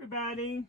Everybody,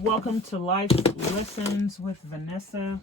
welcome to Life Lessons with Vanessa.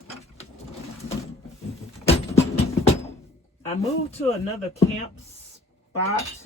I moved to another camp spot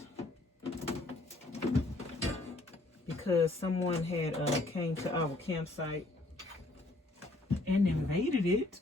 because someone had came to our campsite and invaded it.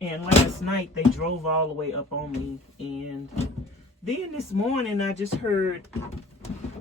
And last night they drove all the way up on me, and then this morning I just heard,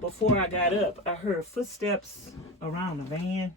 before I got up, I heard footsteps around the van,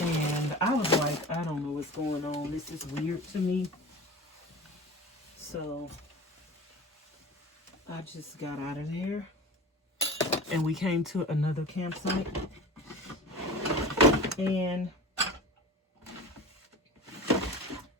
and I was like, I don't know what's going on. This is weird to me. So I just got out of there and we came to another campsite, and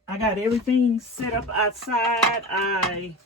I got everything set up outside. I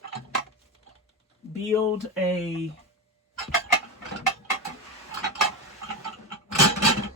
built a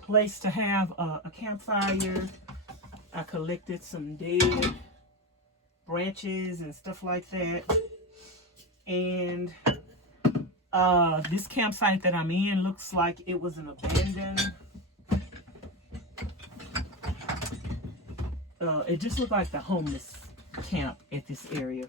place to have a campfire. I collected some dead branches and stuff like that. And this campsite that I'm in looks like it was an abandoned. It just looked like the homeless camp at this area,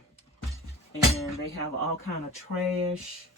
and they have all kind of trash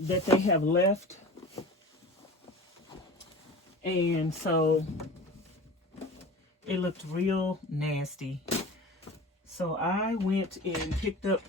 that they have left, and so it looked real nasty. So I went and picked up,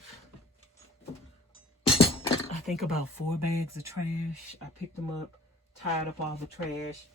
I think, about 4 bags of trash. I picked them up, tied up all the trash,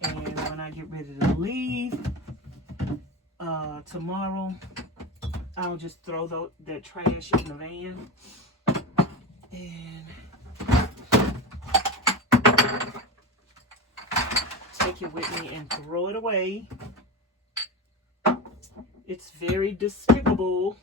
and when I get ready to leave tomorrow, I'll just throw the trash in the van and take it with me and throw it away. It's very despicable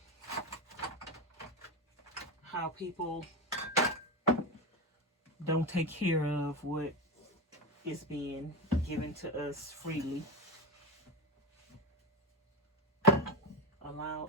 how people don't take care of what is being given to us freely.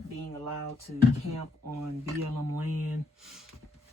Being allowed to camp on BLM land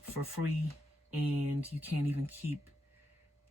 for free, and you can't even keep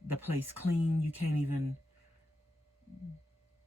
the place clean. You can't even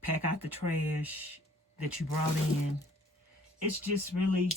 pack out the trash that you brought in. It's just really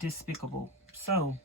despicable. So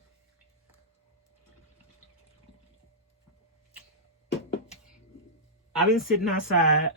I've been sitting outside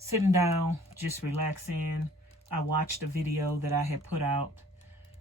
sitting down, just relaxing. I watched a video that I had put out,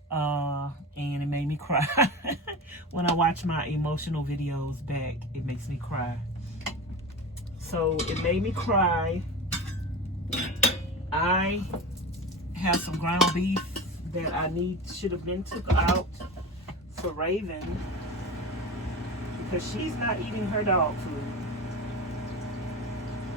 and it made me cry. When I watch my emotional videos back, it makes me cry. So it made me cry. I have some ground beef that should have been took out for Raven, because she's not eating her dog food.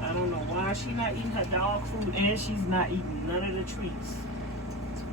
I don't know why she's not eating her dog food, and she's not eating none of the treats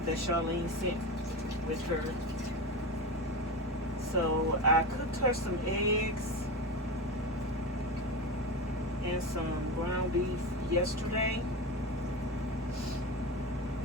that Charlene sent with her. So I cooked her some eggs and some ground beef yesterday,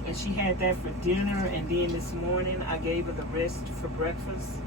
and she had that for dinner, and then this morning I gave her the rest for breakfast.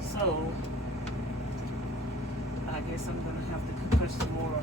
So I guess I'm gonna have to cook her some more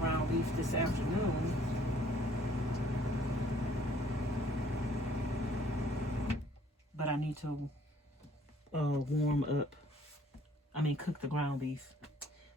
ground beef this afternoon. But I need to cook the ground beef.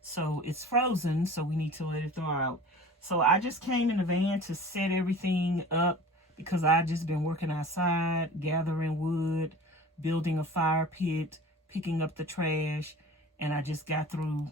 So it's frozen, so we need to let it thaw out. So I just came in the van to set everything up because I just been working outside, gathering wood, building a fire pit, picking up the trash, and I just got through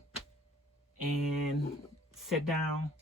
and sat down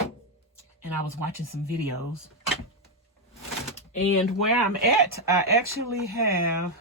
and I was watching some videos. And where I'm at, I actually have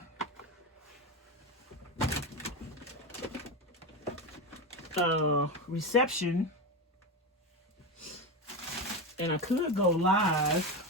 reception, and I could go live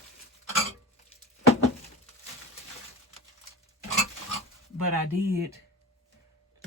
But I did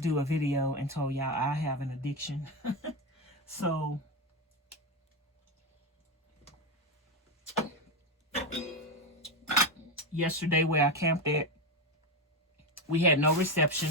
do a video and told y'all I have an addiction. So yesterday where I camped at, we had no reception.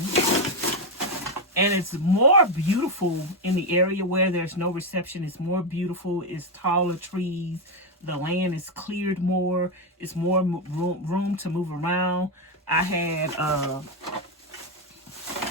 And it's more beautiful in the area where there's no reception. It's more beautiful. It's taller trees. The land is cleared more. It's more room to move around. I had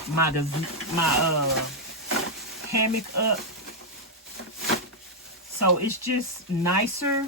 my hammock up. So it's just nicer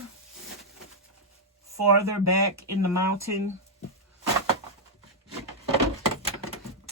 farther back in the mountain.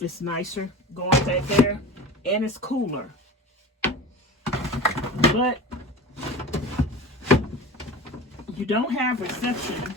It's nicer going back there, and it's cooler. But you don't have reception.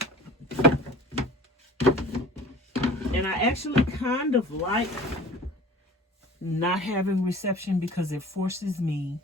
And I actually kind of like not having reception because it forces me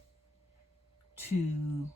to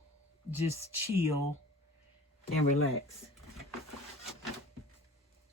just chill and relax.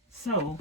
So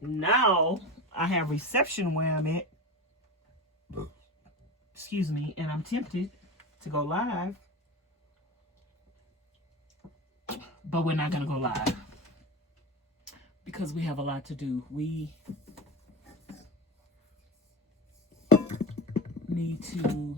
now I have reception where I'm at. Excuse me, and I'm tempted to go live. But we're not going to go live because we have a lot to do. We need to,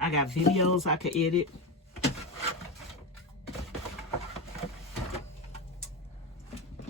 I got videos I could edit.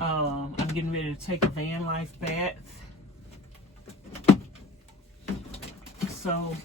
I'm getting ready to take a van life bath. So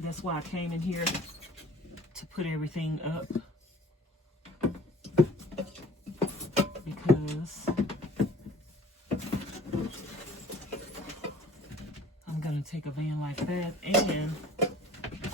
that's why I came in here to put everything up, because I'm gonna take a van life bath, and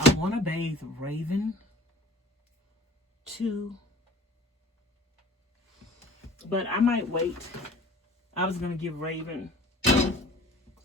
I want to bathe Raven too, but I might wait. I was gonna give Raven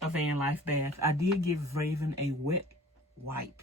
a van life bath. I did give Raven a wet wipe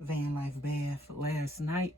van life bath last night,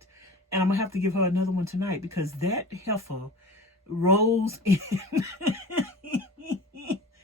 and I'm gonna have to give her another one tonight because that heifer rolls in.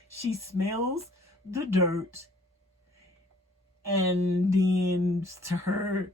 She smells the dirt, and then to her,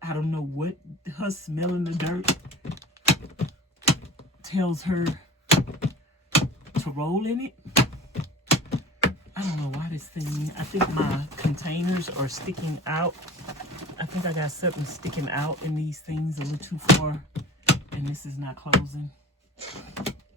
I don't know what, her smelling the dirt tells her to roll in it. I don't know why this thing, I think my containers are sticking out. I think I got something sticking out in these things a little too far, and this is not closing.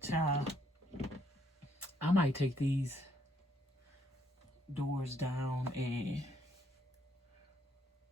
Child, I might take these doors down and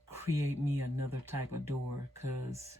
create me another type of door, because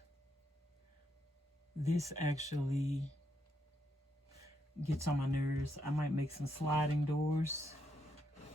this actually gets on my nerves. I might make some sliding doors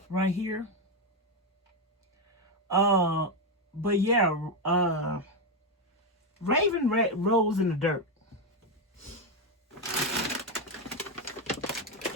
right here. But yeah, Raven rolls in the dirt.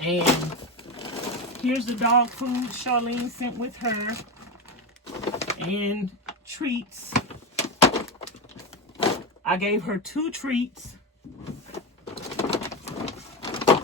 And here's the dog food Charlene sent with her, and treats. I gave her 2 treats,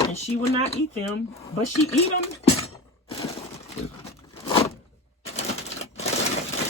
and she will not eat them, but she eat them.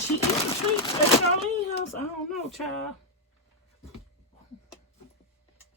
She eats the treats at Charlene's house. I don't know, child.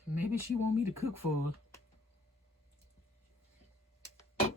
Maybe she want me to cook for her,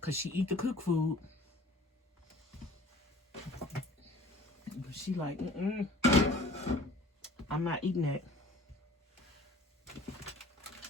because she eat the cook food. But she like, I'm not eating that.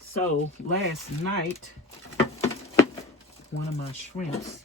So last night, one of my shrimps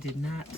did not,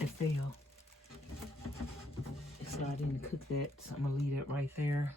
it fell. So I didn't cook that. So I'm gonna leave it right there,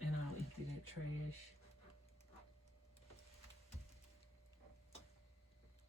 and I'll empty that trash.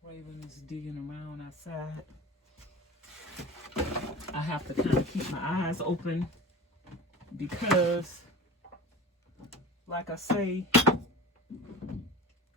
Raven is digging around outside. I have to kind of keep my eyes open because, like I say,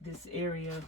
this area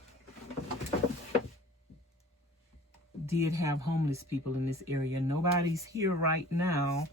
did have homeless people in this area. Nobody's here right now.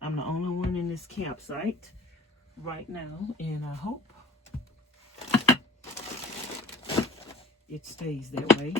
I'm the only one in this campsite right now, and I hope it stays that way.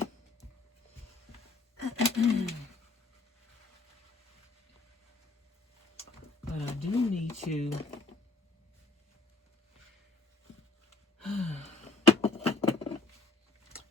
But I do need to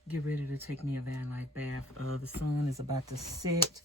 get ready to take me a van life bath. The sun is about to set,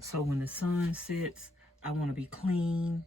so when the sun sets, I want to be clean,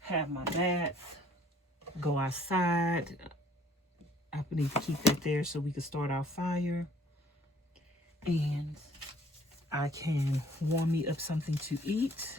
have my bath, go outside. I need to keep that there so we can start our fire, and I can warm me up something to eat,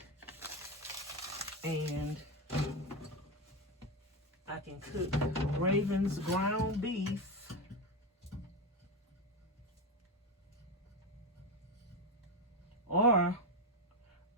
and I can cook Raven's ground beef. Or,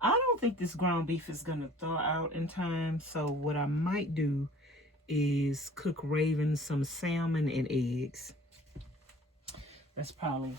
I don't think this ground beef is going to thaw out in time. So what I might do is cook Raven some salmon and eggs. That's probably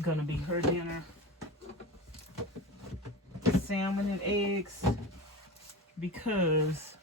going to be her dinner. Salmon and eggs. Because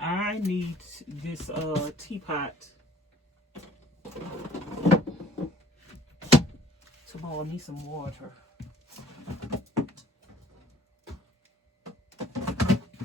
I need this teapot to boil me some water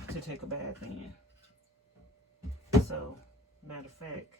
to take a bath in. So, matter of fact,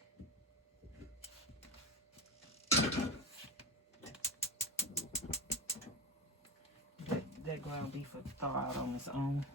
that ground beef will thaw out on its own.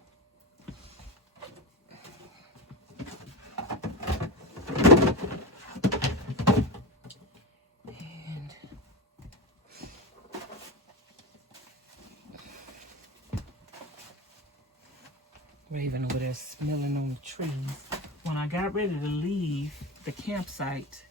Raven over there smelling on the trees. When I got ready to leave the campsite,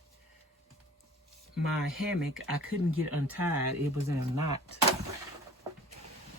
my hammock, I couldn't get untied. It was in a knot.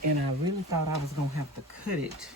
And I really thought I was going to have to cut it.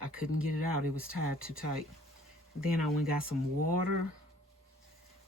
I couldn't get it out. It was tied too tight. Then I went and got some water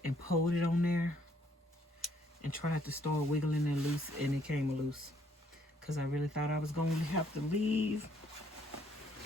and pulled it on there and tried to start wiggling it loose, and it came loose. Because I really thought I was going to have to leave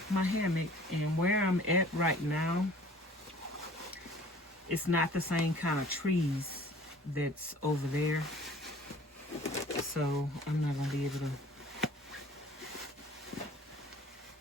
my hammock. And where I'm at right now, it's not the same kind of trees that's over there. So I'm not going to be able to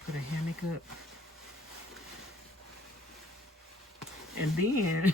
put a hammock up. And then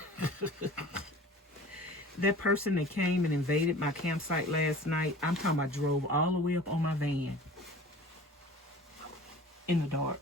that person that came and invaded my campsite last night, I'm talking about drove all the way up on my van in the dark.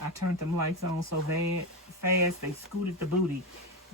I turned them lights on so fast they scooted the booty.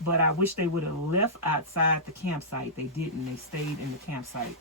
But I wish they would have left outside the campsite. They didn't. They stayed in the campsite.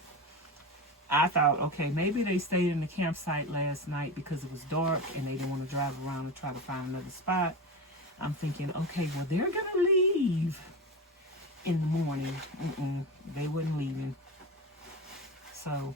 I thought, okay, maybe they stayed in the campsite last night because it was dark and they didn't want to drive around and try to find another spot. I'm thinking, okay, well, they're going to leave in the morning. They wasn't leaving. So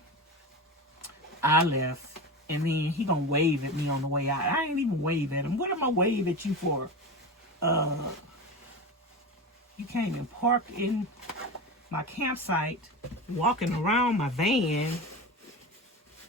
I left, and then he gonna wave at me on the way out. I ain't even wave at him. What am I wave at you for? You came and parked in my campsite, walking around my van.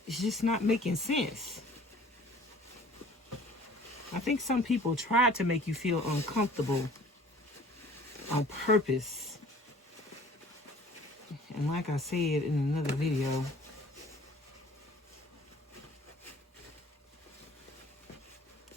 It's just not making sense. I think some people try to make you feel uncomfortable on purpose. And like I said in another video,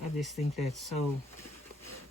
I just think that's so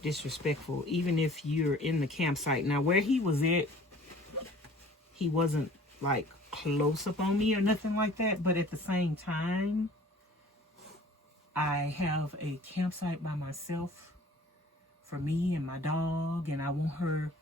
disrespectful, even if you're in the campsite. Now, where he was at, he wasn't like close up on me or nothing like that, but at the same time, I have a campsite by myself for me and my dog, and I want her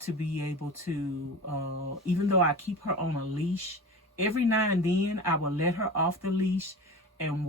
to be able to, even though I keep her on a leash, every now and then I will let her off the leash and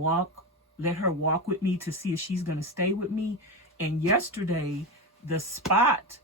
let her walk with me to see if she's going to stay with me. And yesterday, the spot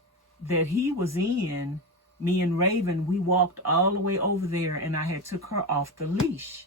that he was in, me and Raven, we walked all the way over there, and I had took her off the leash.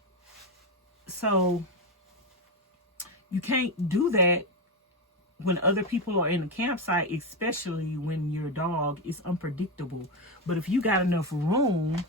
So you can't do that when other people are in the campsite, especially when your dog is unpredictable. But if you got enough room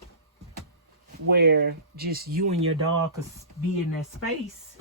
where just you and your dog could be in that space,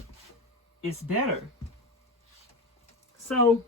it's better. So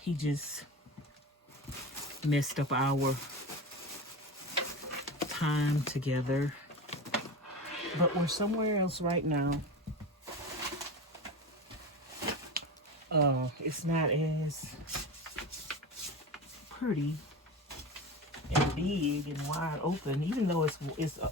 he just messed up our time together. But we're somewhere else right now. It's not as pretty and big and wide open. Even though it's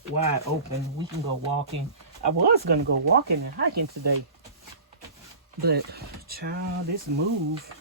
wide open, we can go walking. I was gonna go walking and hiking today, but child, this move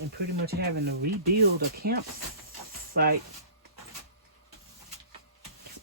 and pretty much having to rebuild a campsite.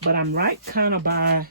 But I'm right kind of by,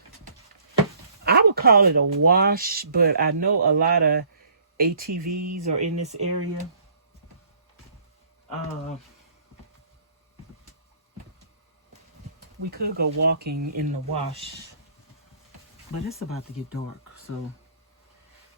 I would call it a wash, but I know a lot of ATVs are in this area. We could go walking in the wash, but it's about to get dark, so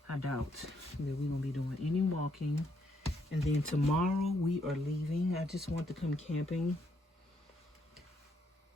I doubt that we're gonna be doing any walking. And then tomorrow we are leaving. I just want to come camping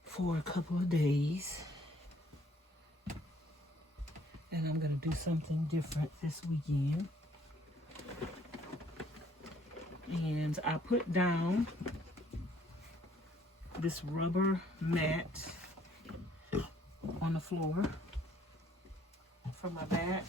for a couple of days, and I'm gonna do something different this weekend. And I put down this rubber mat on the floor for my bat.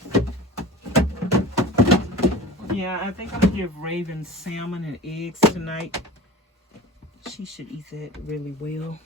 Yeah, I think I'm gonna give Raven salmon and eggs tonight. She should eat that really well.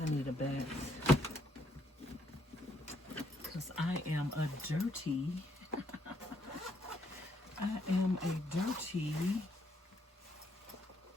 I need a bath because I am a dirty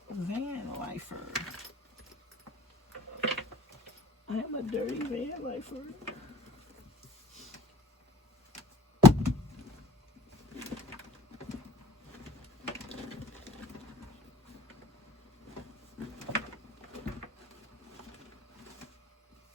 van lifer. I am a dirty van lifer.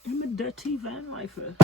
I'm a dirty van lifer.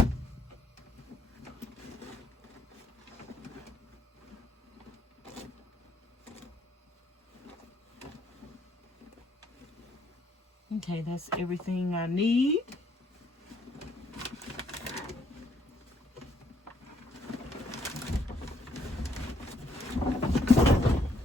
Okay, that's everything I need.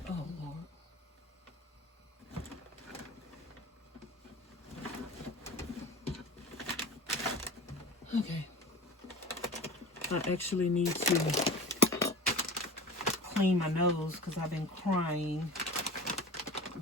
Oh, Lord. Okay. I actually need to clean my nose because I've been crying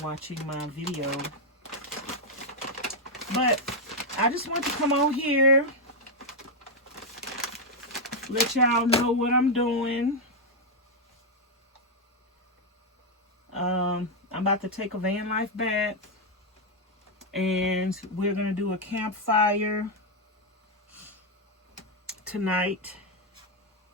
watching my video. But I just want to come on here, let y'all know what I'm doing. I'm about to take a van life bath, and we're gonna do a campfire tonight.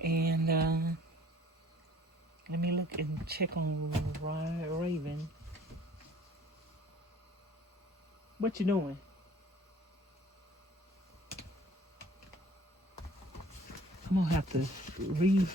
And let me look and check on Raven. What you doing? I'm gonna have to redo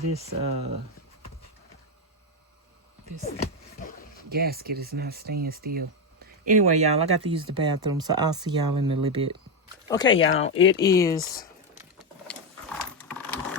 this. This gasket is not staying still. Anyway, y'all, I got to use the bathroom, so I'll see y'all in a little bit. Okay, y'all, it is.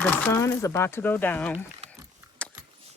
The sun is about to go down,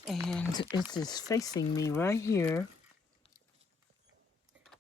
and it is facing me right here.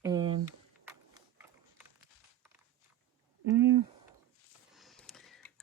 And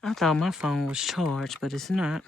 I thought my phone was charged, but it's not.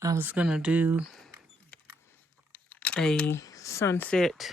I was gonna do a sunset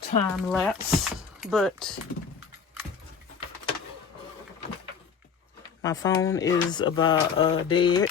time lapse, but my phone is about dead.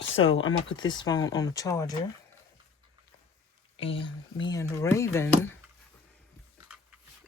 So I'm gonna put this phone on the charger. And me and Raven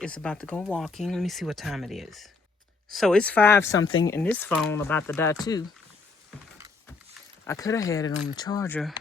is about to go walking. Let me see what time it is. So it's 5 something, and this phone about to die too. I could have had it on the charger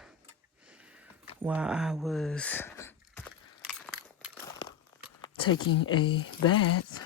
while I was taking a bath,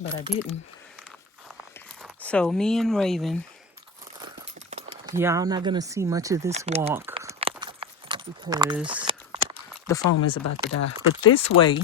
but I didn't. So me and Raven, y'all not gonna see much of this walk because the phone is about to die. But this way,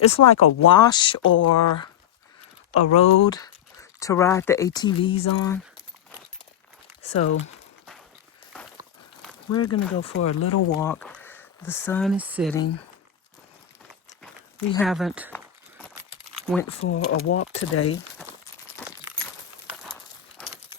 it's like a wash or a road to ride the ATVs on. So we're gonna go for a little walk. The sun is setting. We haven't went for a walk today.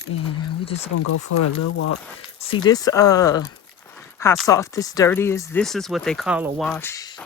And we're just gonna go for a little walk. See this, how soft this dirt is? This is what they call a wash.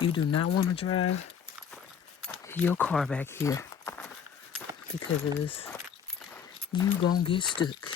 You do not want to drive your car back here because you gonna get stuck.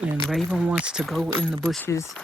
And Raven wants to go in the bushes.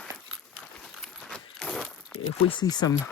If we see some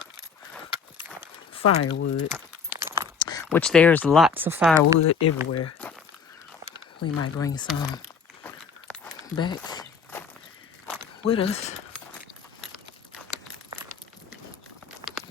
firewood, which there's lots of firewood everywhere, we might bring some back with us.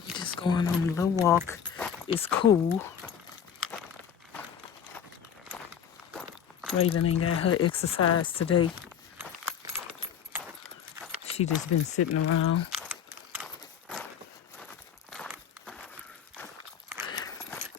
We're just going on a little walk. It's cool. Raven ain't got her exercise today. She just been sitting around.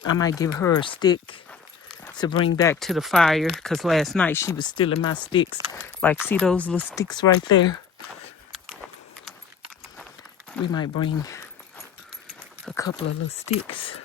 I might give her a stick to bring back to the fire because last night she was stealing my sticks. Like, see those little sticks right there? We might bring a couple of little sticks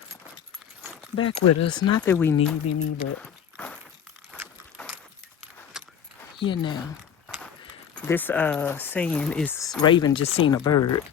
back with us. Not that we need any, but you know. This saying is Raven just seen a bird.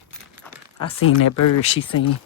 I seen that bird she seen.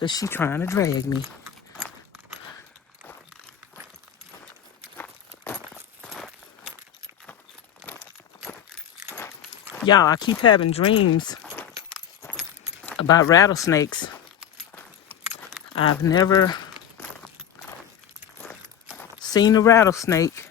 But she trying to drag me. Y'all, I keep having dreams about rattlesnakes. I've never seen a rattlesnake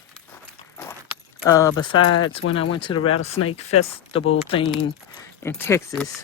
besides when I went to the rattlesnake festival thing in Texas.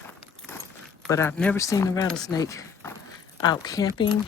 But I've never seen a rattlesnake out camping,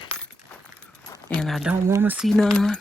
and I don't want to see none.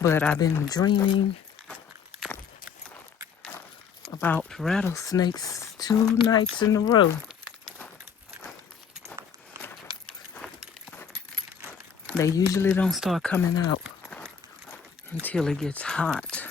But I've been dreaming about rattlesnakes 2 nights in a row. They usually don't start coming out until it gets hot.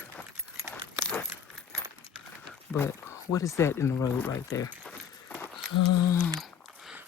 But what is that in the road right there?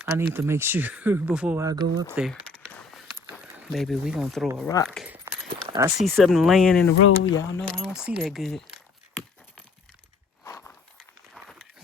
I need to make sure before I go up there. Baby, we gonna throw a rock. I see something laying in the road. Y'all know I don't see that good.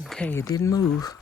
Okay, it didn't move.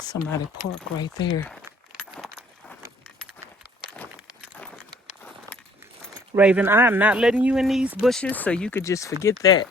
Somebody parked right there. Raven, I am not letting you in these bushes, so you could just forget that.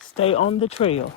Stay on the trail.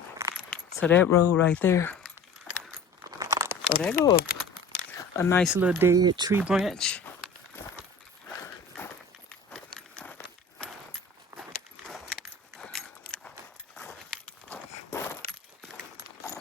So that road right there. Oh, there go a nice little dead tree branch.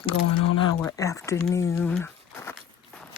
Going on our afternoon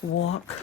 walk.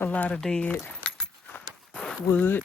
A lot of dead wood.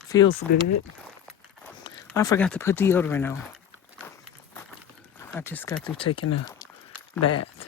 Feels good. I forgot to put deodorant on. I just got through taking a bath.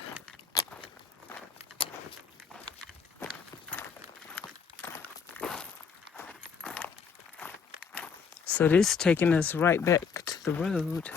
So this is taking us right back to the road.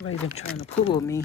Raven trying to pull me.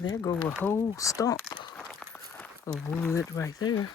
There go a whole stump of wood right there.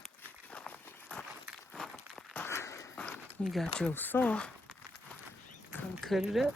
You got your saw. Come cut it up.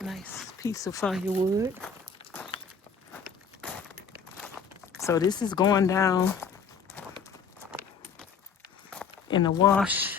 Nice piece of firewood. So this is going down in the wash.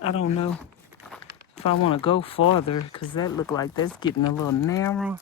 I don't know if I want to go farther because that look like that's getting a little narrow.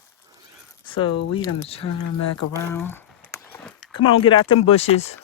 So we're going to turn back around. Come on, get out them bushes.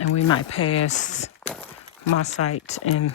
And we might pass my site, and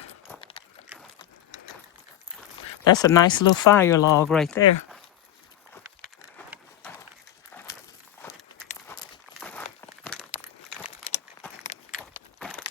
that's a nice little fire log right there.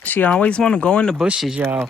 She always want to go in the bushes, y'all.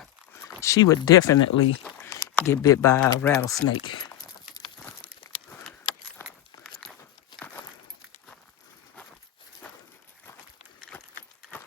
She would definitely get bit by a rattlesnake.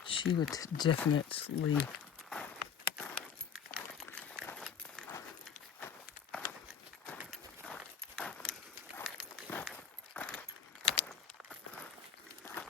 She would definitely.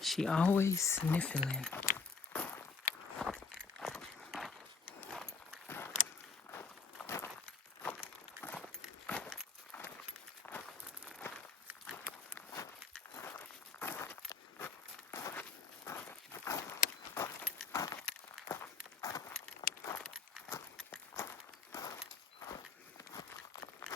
She always sniffling.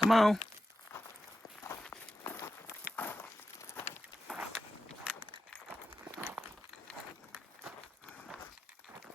Come on.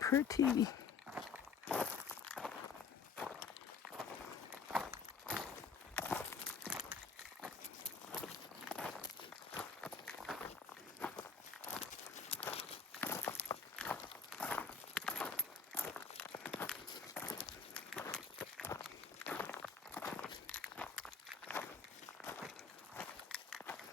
Pretty.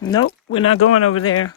Nope, we're not going over there.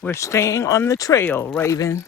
We're staying on the trail, Raven.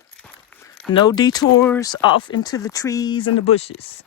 No detours off into the trees and the bushes.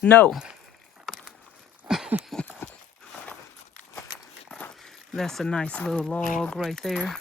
No. That's a nice little log right there.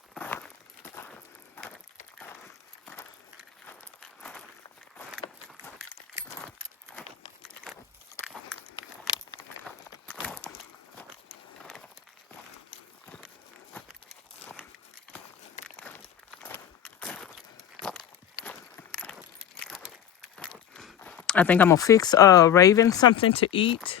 I think I'm gonna fix Raven something to eat,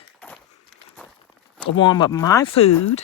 warm up my food,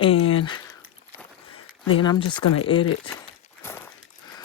and then I'm just gonna edit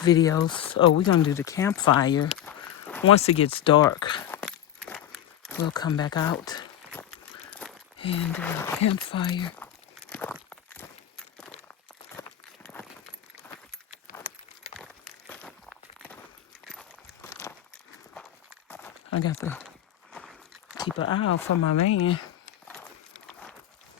videos. Oh, we're gonna do the campfire. Once it gets dark, we'll come back out and do a campfire. I got the Keep an eye out for my van.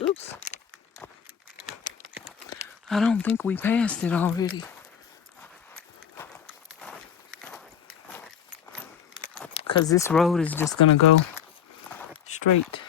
Oops. I don't think we passed it already. Because this road is just going to go straight.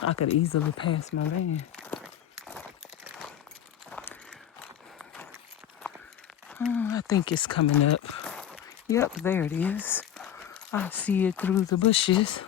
I could easily pass my van. Oh, I think it's coming up. Yep, there it is. I see it through the bushes.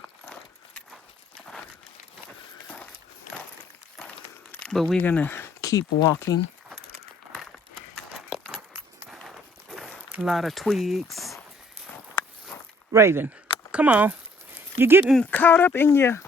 But we're going to keep walking. A lot of twigs. Raven, come on. You're getting caught up in your...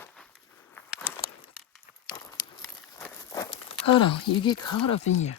Hold on. You get caught up in your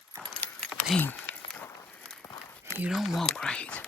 thing. You don't walk right.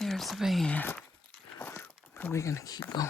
There's the van. But we're going to keep going.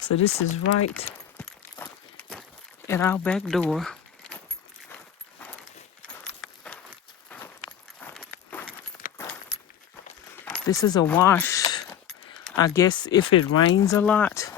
So this is right at our back door. This is a wash. I guess if it rains a lot,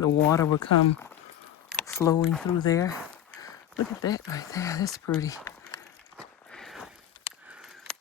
the water will come flowing through there. Look at that right there. That's pretty.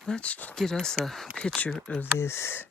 Let's get us a picture of this.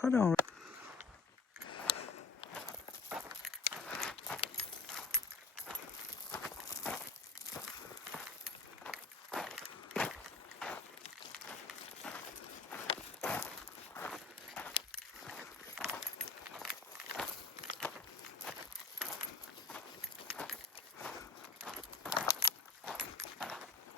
Hold on.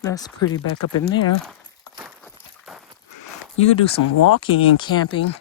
That's pretty back up in there. You could do some walking and camping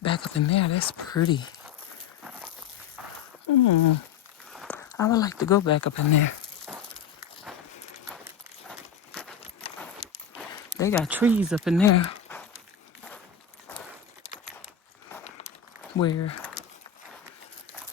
back up in there. That's pretty. I would like to go back up in there. They got trees up in there where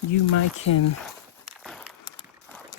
you might can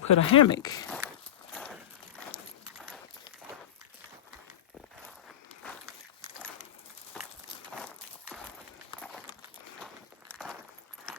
put a hammock.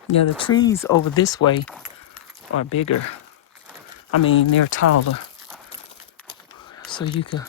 Yeah, the trees over this way are bigger. I mean, they're taller. So you could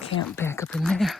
camp back up in there.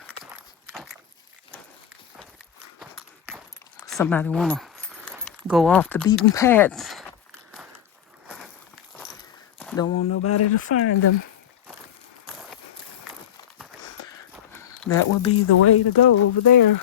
Somebody want to go off the beaten path. Don't want nobody to find them. That would be the way to go over there.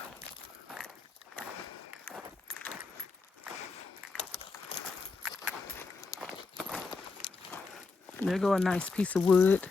There go a nice piece of wood.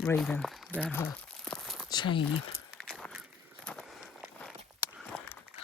Raven got her chain.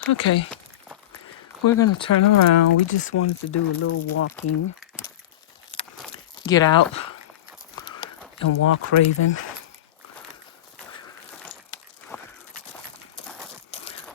Okay, we're gonna turn around. We just wanted to do a little walking. Get out and walk Raven.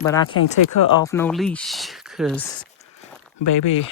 But I can't take her off no leash because, baby,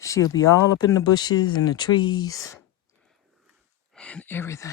she'll be all up in the bushes and the trees and everything.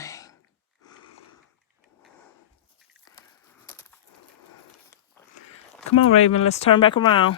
Come on, Raven, let's turn back around.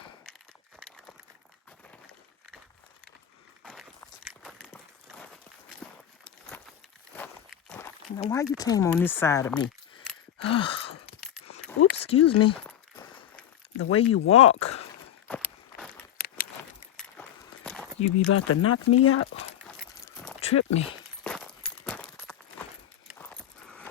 Now, why you came on this side of me? Oops, excuse me. The way you walk, you be about to knock me out, trip me.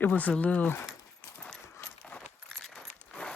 It was a little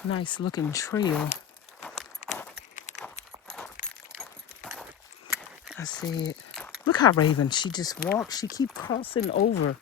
nice looking trail. I said, look how Raven, she just walked. She keep crossing over.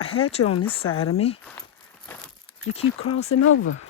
I had you on this side of me. You keep crossing over.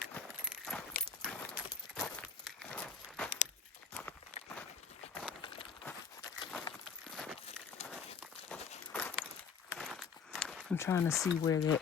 I'm trying to see where that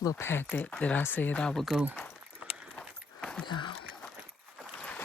little path that I said I would go down.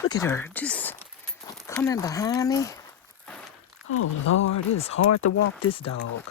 Look at her, just coming behind me. Oh Lord, it is hard to walk this dog.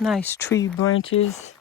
Nice tree branches.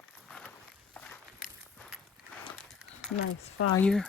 Nice fire.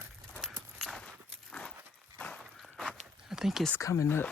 I think it's coming up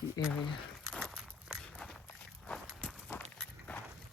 the area.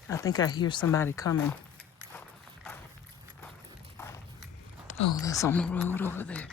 I think I hear somebody coming. Oh, that's on the road over there.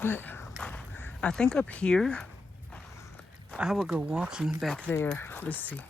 But I think up here, I will go walking back there. Let's see.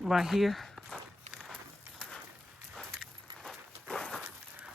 Right here.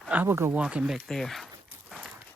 I will go walking back there.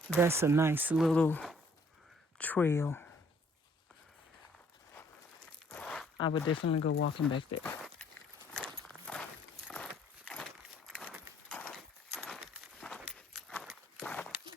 That's a nice little trail. I would definitely go walking back there.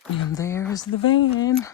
And there's the van.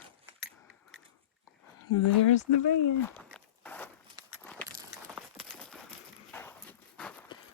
There's the van.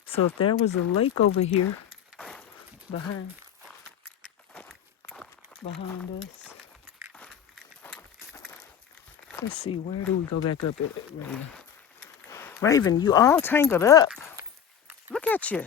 So if there was a lake over here behind us. Let's see, where do we go back up at, Raven? Raven, you all tangled up. Look at you.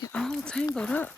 You're all tangled up.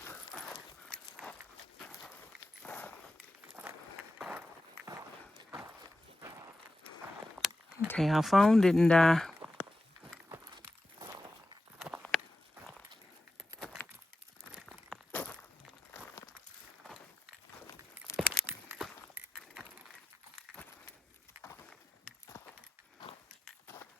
Okay, our phone didn't die.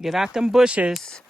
Get out them bushes.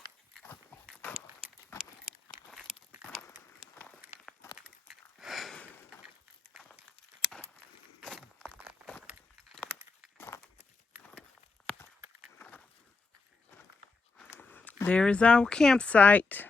There is our campsite.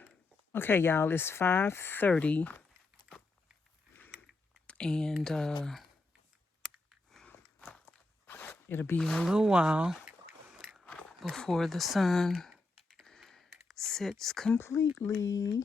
Okay, y'all, it's 5:30. And it'll be a little while before the sun sets completely.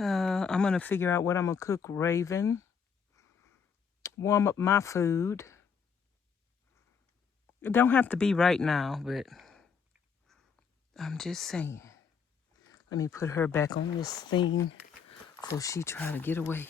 I'm going to figure out what I'm going to cook Raven. Warm up my food. It don't have to be right now, but I'm just saying. Let me put her back on this thing before she try to get away.